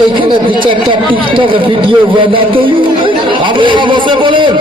আমাকে এখানে দু চারটা টিকটক ভিডিও বানাতে আপনারা বসে বলুন,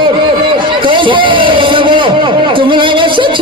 তোমরা বসেছ?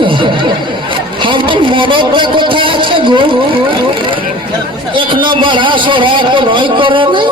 আমার মরদটা কোথায় আছে গো? এখনো বাড়া সরা নয় করে না।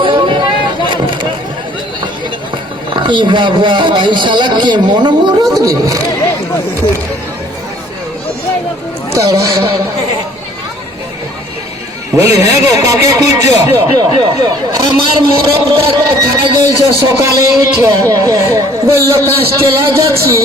এই বাবা এই শালা কেমন মরদ রে তারা। বলি হ্যাঁ গো, কাকে খুঁজছ? আমার মরদটা কোথায় গেছে? সকালে উঠে বললো কাঁচকেলা যাচ্ছি,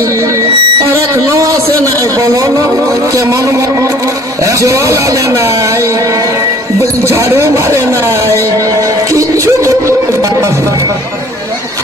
আর এখনো আসে নাই। বলো না কেমন জল আনে নাই, ঝাড়ু মারে নাই, কিচ্ছু।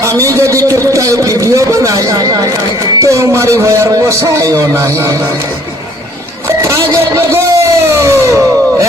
আমি যদি টুকটাক ভিডিও বানাই তো আমার ভয়ার বসায়ও নাই।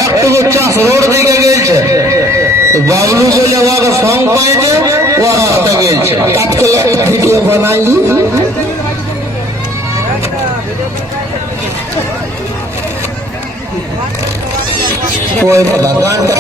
একটু চাষ রোড দিকে গেছে, বাবলু বলে ওকে সং পাইছে, ও হাতে গেছে। তাৎকাল ভিডিও বানাই ওই বাবা গানটা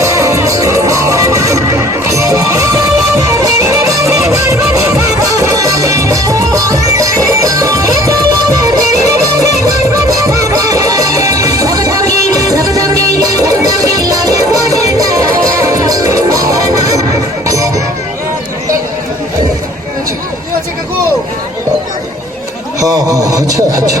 আচ্ছা আচ্ছা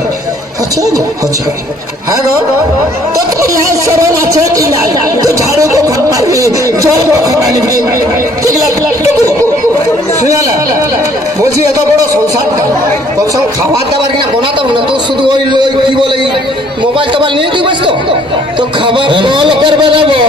আচ্ছা আচ্ছা। হ্যাঁ গো, তো ইহার সরল আছে কি নাই? তো ঝাড়ু কখন পারবি, জল কখন আনবি? বলছি এত বড় সংসারটা কমসে কম খাবার দাবার কিনা বানাতে হবে না, তো শুধু ওই কি বলে মোবাইল টোবাইল নিয়ে তুই বসতো তো খাবার লোকের বানাবো।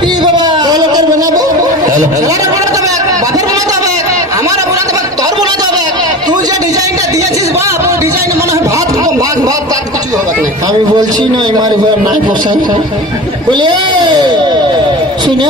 কি বাবা লোকের বানাবো, ছেলেটা বানাতে হবে, বাপের বানাতে হবে, আমারও বানাতে হবে, তোর বানাতে হবে। তুই যে ডিজাইনটা দিয়েছিস বাপ, ওই ডিজাইনে মনে হয় ভাত ভাত তার কিছু হবে না। আমি বলছি না আমার নাই পোশাক বলে শুনে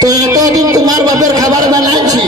তো এতদিন তোমার বাপের খাবার বানাইছি,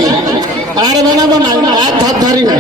আর বানাবো না, আর ধার ধারি না।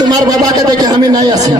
তোমার বাবাকে দেখে আমি নাই আসি,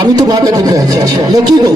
আমি তোমাকে দেখে আছি। লক্ষ্মী গো,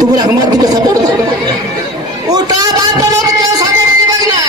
তোমরা আমার দিকে সাপোর্ট দাও। ওটা বাদ দাও, কেউ সাপোর্ট দিবে না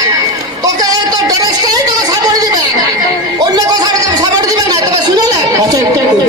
তোকে, তো ড্রেসটাই তোকে সাপোর্ট দিবে, অন্য কথা সাপোর্ট দিবে না। তবে শুনে না, আচ্ছা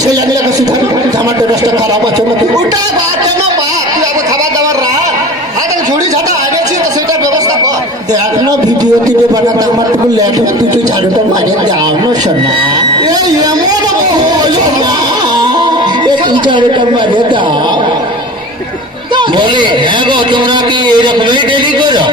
ছেলে মেয়েকে শিখাবি আমার ড্রেসটা খারাপ আছে নাকি? ওটা বাদ কেন বাপ, তুই আবার খাবার দাবার রাখ, হাতে ঝুড়ি ঝাঁটা আনেছি তো সেটার ব্যবস্থা কর। দেখ না ভিডিও দিনে বানাতে আমার তো লেট হবে, তুই ঝাড়ুটা মাঝে দাও না শোনা। এই এমন তুই ঝাড়ুটা মাঝে দাও। বলি হ্যাঁ গো, তোমরা কি এইরকমই ডেলি করো?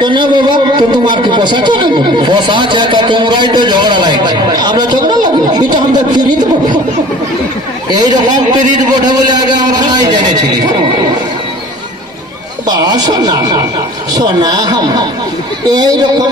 কেন বাবা, তো তোমার কি পোষা চলে? বসা আছে তো তোমরাই তো ঝগড়া লাগবে। আমরা ঝগড়া লাগবে, এটা আমাদের ফিরিয়ে দেবো। এইরকম পিরিত বটে বলে আগে আমরা নাই জেনেছিলি। বা শোনা শোনা এইরকম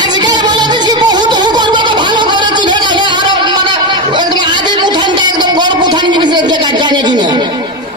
আজকে বলে দিচ্ছি, বহুত করবে তো ভালো করে চিনে যাবে। আরো মানে একদম আদি পুথানটা একদম গড় পুথান জিনিসের জায়গা জানে কিনা,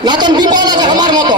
না তো বিপদ আছে আমার মতো।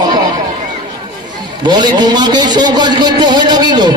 বলি তোমাকেই সব কাজ করতে হয় নাকি গো?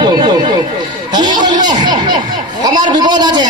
কি বলবে, আমার বিপদ আছে।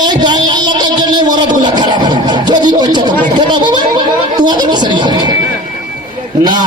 এই গায়ের লোকের জন্য মরদ গুলা খারাপ হয়, যদি করছে তো কেটা বাবা তোমাদের কি সারি না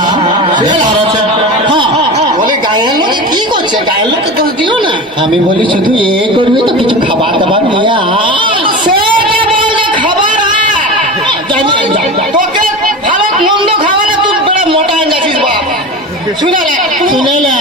হ্যাঁ বলে গায়ের লোকে কি করছে, গায়ের লোকে দোষ দিও না। আমি বলি শুধু এ করবি তো কিছু খাবার দাবার নিয়ে সেটা বললে খাবার তোকে ভালো মন্দ খাওয়ালে তুই বেড়ে মোটা হয়ে যাচ্ছিস বাপ। শুনে শুনে না,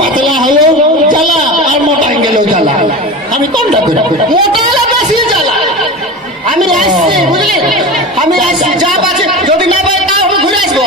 পাতলা হলেও জ্বালা আর মোটা গেলেও জ্বালা। আমি কোনটা করি? মোটা হলে বেশি জ্বালা। আমি আসছি বুঝলি, আমি আসছি, যা আছে যদি না পাই তাও আমি ঘুরে আসবো।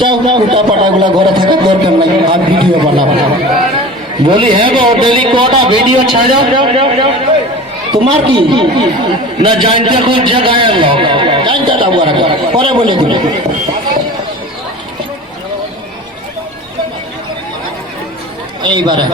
যাও না, উল্টা পাটাগুলা ঘরে থাকার দরকার নাই, আমি ভিডিও বানাবো। বলি হ্যাঁ গো, ডেলি কটা ভিডিও ছাড়ো? তোমার কি না জানতে খুঁজছে গায়ের লোক? জানতে দাও পরে বলে দিবে। এইবারে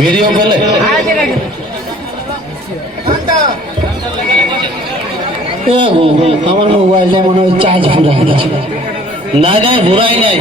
ভিডিও পেলে আমার মোবাইলটা মনে হয় চার্জ ফুরা গেছে। নাই নাই ঘুরাই নাই,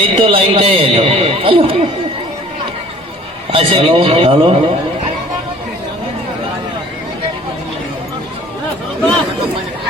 এই তো লাইনটাই এলো। আচ্ছা হ্যালো,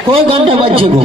কোন গানটা বাজছে গো?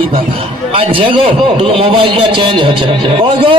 এই বাবা, আচ্ছা গো তোর মোবাইলটা চেঞ্জ হচ্ছে। ওই গো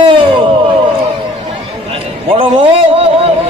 বড় বউ,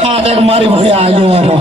হ্যাঁ দেখ মারি ভয়া আলো আলো,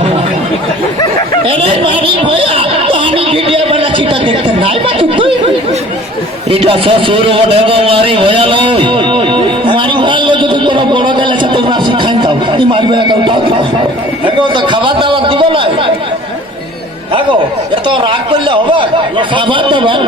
এরে মারি ভয়া, তো আমি ভিডিও বানাচ্ছি তা দেখতে নাই বাজু তুই। এটা শ্বশুর বটে গো, মারি ভয়া লই। মারি ভয়া লো যদি কোনো বড় গেলে সে তোমরা শিখাই দাও, এই মারি ভয়া দাও দাও দাও। দেখো তো খাবার দাবার দিব না। দেখো এত রাগ করলে হবে? খাবার দাবার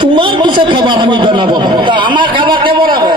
তোমার কিসে খাবার আমি বানাবো? তা আমার খাবার কে বানাবে?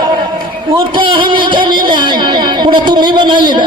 ওটা আমি জানি নাই, ওটা তুমি বানাইলি না।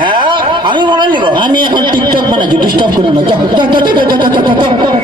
হ্যাঁ আমি বানাই নিব। আমি এখন টিকটক বানাচ্ছি, ডিস্টার্ব করো না। যাও, যাও, যাও, যাও, যাও, যাও, যাও, যাও, যাও।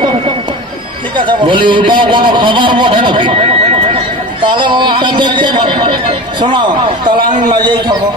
ঠিক আছে বাবা। বলি ওটা কোনো খাবার বটে নাকি? তাহলে বাবা তা দেখতে পাবো। শোনো, তাহলে আমি মাঝেই খাবো।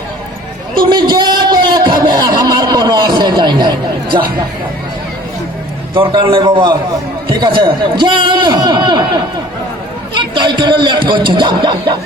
তুমি যে করে খাবে আমার কোনো আসে যায় না। যা, দরকার নেই বাবা। ঠিক আছে যাও না, তাই করে লেট করছে। যাও যাও যাও।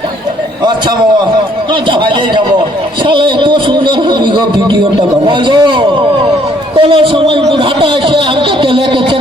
আচ্ছা বাবা, যাও। মাঝেই খাবো। শালা এত সুন্দর হবি গো ভিডিওটা বাবা গো। কোনো সময় বুড়াটা এসে আমাকে তেলে কেচে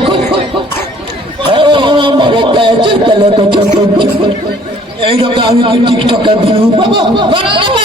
এইরকম আমি কি টিকটকে ভিউ পাবো? আমাকে শুনে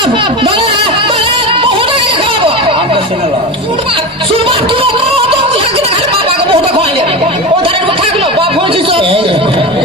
নাও।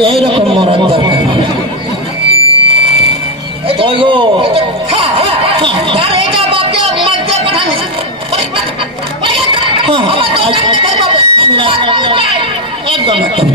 এইরকম মরার দরকার। ওই গো, একদম একদম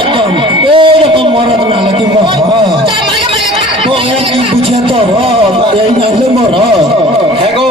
একদম এইরকম মরদ না লাগে বুঝে তো এই নাহলে মর। হ্যাঁ গো,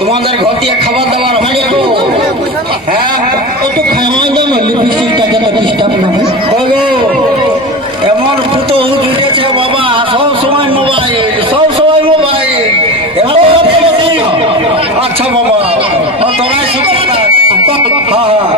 তোমাদের ঘর দিয়ে খাবার দাবার হয় গো? হ্যাঁ একটু খাওয়াই যাও না, লিপস্টিকটা যাতে ডিস্টার্ব না হয়। ওই গো, এমন ফুটো জুটেছে বাবা, সব সময় মোবাইল, সব সময় মোবাইল। আচ্ছা বাবা, তোরাই শুক্র থাক। হ্যাঁ হ্যাঁ,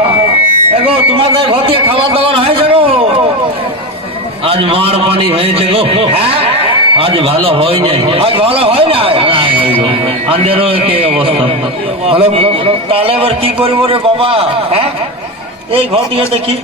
এগো তোমাদের ঘর দিয়ে খাবার দাবার হয়েছে গো? আজ মার পানি হয়েছে গো। হ্যাঁ আজ ভালো হয় নাই। আজ ভালো হয় না। আন্দেরও একই অবস্থা। ভালো, তাহলে এবার কি করবো রে বাবা? হ্যাঁ, এই ঘর দিয়ে দেখি।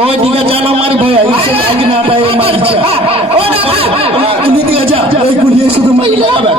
ওই দিকে জানো মারি ভাইয়া ইসে আজ না পাই মারছে। তুমি দিকে যা, ওই গুলিয়ে শুধু মাইলে হবে।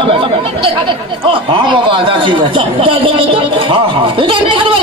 হ্যাঁ বাবা, যাচ্ছি যাচ্ছি। যা যা যা যা। হ্যাঁ হ্যাঁ, এটা কি করবে?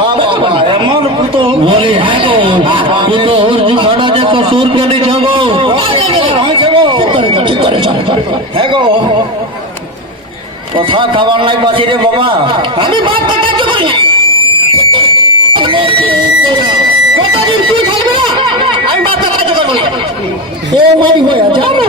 বাবা এমন ফুটো বলি হ্যাঁ গো, তুই তো ওর জীবনটা যে শ্বশুর কে দিছ গো। হয়েছে গো। ঠিক করে যা, ঠিক করে যা। হ্যাঁ গো, কোথাও খাবার নাই পাচ্ছি রে বাবা। আমি বাপ কাজ করি না। কতদিন তুই খাইবি না? আমি বাপ কাজ করব না। এ মারি ভাইয়া যা না,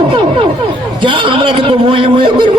যা আমরা তো মোয়ে মোয়ে করব।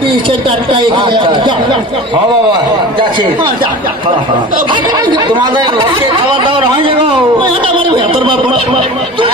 তুই সে টাটকাই যা যা। হ্যাঁ বাবা, যাচ্ছি। যা যা। তোমাদের ঘর দিয়ে খাবার দাবার হয়েছে গো? এটা মারি ভাইয়া তোর বাপ তুই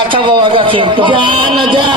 আচ্ছা বাবা, যাচ্ছি। যা না যা।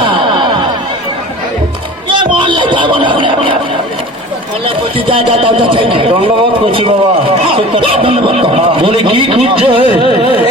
এ মহল্লা যাবো না। মহল্লা করছি যা যা যা যা। ধন্যবাদ করছি বাবা। ধন্যবাদ। বলি কি খুঁজছে?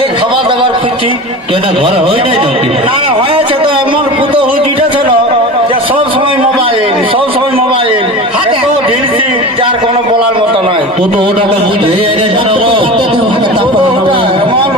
এই খাবার দাবার খুঁজছি। কেন ঘরে হয় নাই তো? না না, হয়েছে তো, এমন পুতো জুটেছে না যে সব সময় মোবাইল, সব সময় মোবাইল। এত ঢিলছি যার কোনো বলার মতো নয়। ও তো ওটাকে বুঝে এনেছে না গো। পুতো ওটা এমন,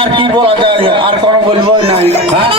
আর কি বলা যায়, আর কোনো বলবোই নাই। হ্যাঁ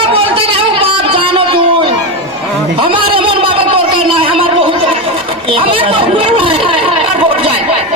আমার এমন বাবার দরকার নাই, আমার বহুত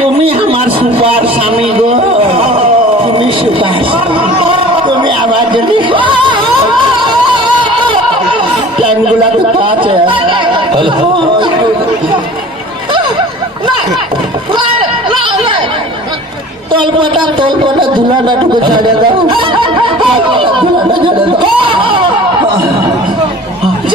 তুমি আমার সুপার স্বামী গো, তুমি সুপার, তুমি আমার যদি ট্যাঙ্গুলা তো আছে। তলপাটা ধুলাটা ঢুকে ছাড়ে দাও, ধুলাটা ছেড়ে দাও।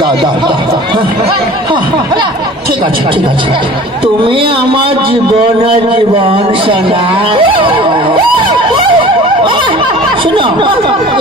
দাও দাও দাও। ঠিক আছে ঠিক আছে, তুমি আমার জীবন জীবন সোনা। শোনো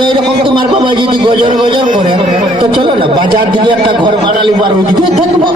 এইরকম তোমার বাবা যদি গজর গজর করে তো চলো না বাজার দিকে একটা ঘর বানালি বা ওদিকে থাকবো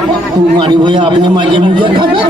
মারি ভাইয়া আপনি মাঝে মুখে খাবেন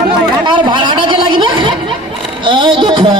আর ভাড়াটা যে লাগবে এই দেখো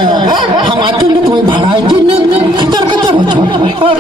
আমার জন্য তুমি ভাড়ায় জন্য খেতার কথা বলছো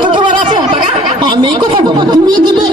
তো তোমার আছে টাকা আমি এই কথা বলবো তুমি দিবে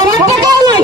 আমার টাকা নাই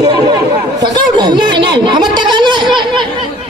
টাকাও নাই না না আমার টাকা নাই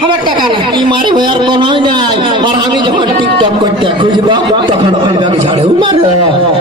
আমার টাকা নাই এই মারি ভাইয়ার কোনোই নাই আর আমি যখন টিকটক করতে খুঁজবো তখন ওই ব্যাগে ঝাড়েও মারে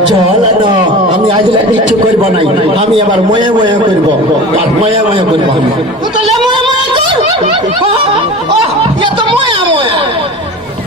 চল না আমি আজ কিচ্ছু করবো নাই আমি আবার ময়ে ময়ে করবো আর ময়ে ময়ে করবো আমি তো তাহলে ময়া ময়া কর ও ইয়া তো ময়া ময়া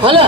হ্যালো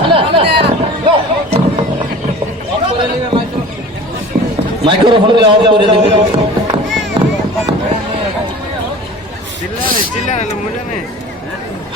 মাইক্রোফোন অফ করে দিবি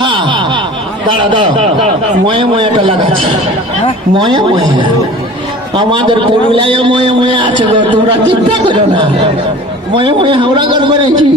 হ্যাঁ দাঁড়া দাঁড়া ময়ে ময়েটা লাগাচ্ছি ময়ে ময়ে আমাদের পুরুলিয়ায় ময়ে ময়ে আছে গো তোমরা চিন্তা করো না ময়ে ময়ে হাওড়া গান করেছি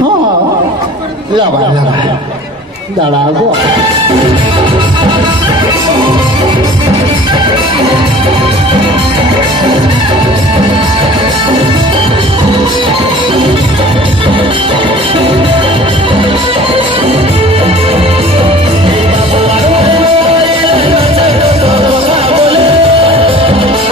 হ্যাঁ লাগা লাগা দাঁড়া গো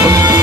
ও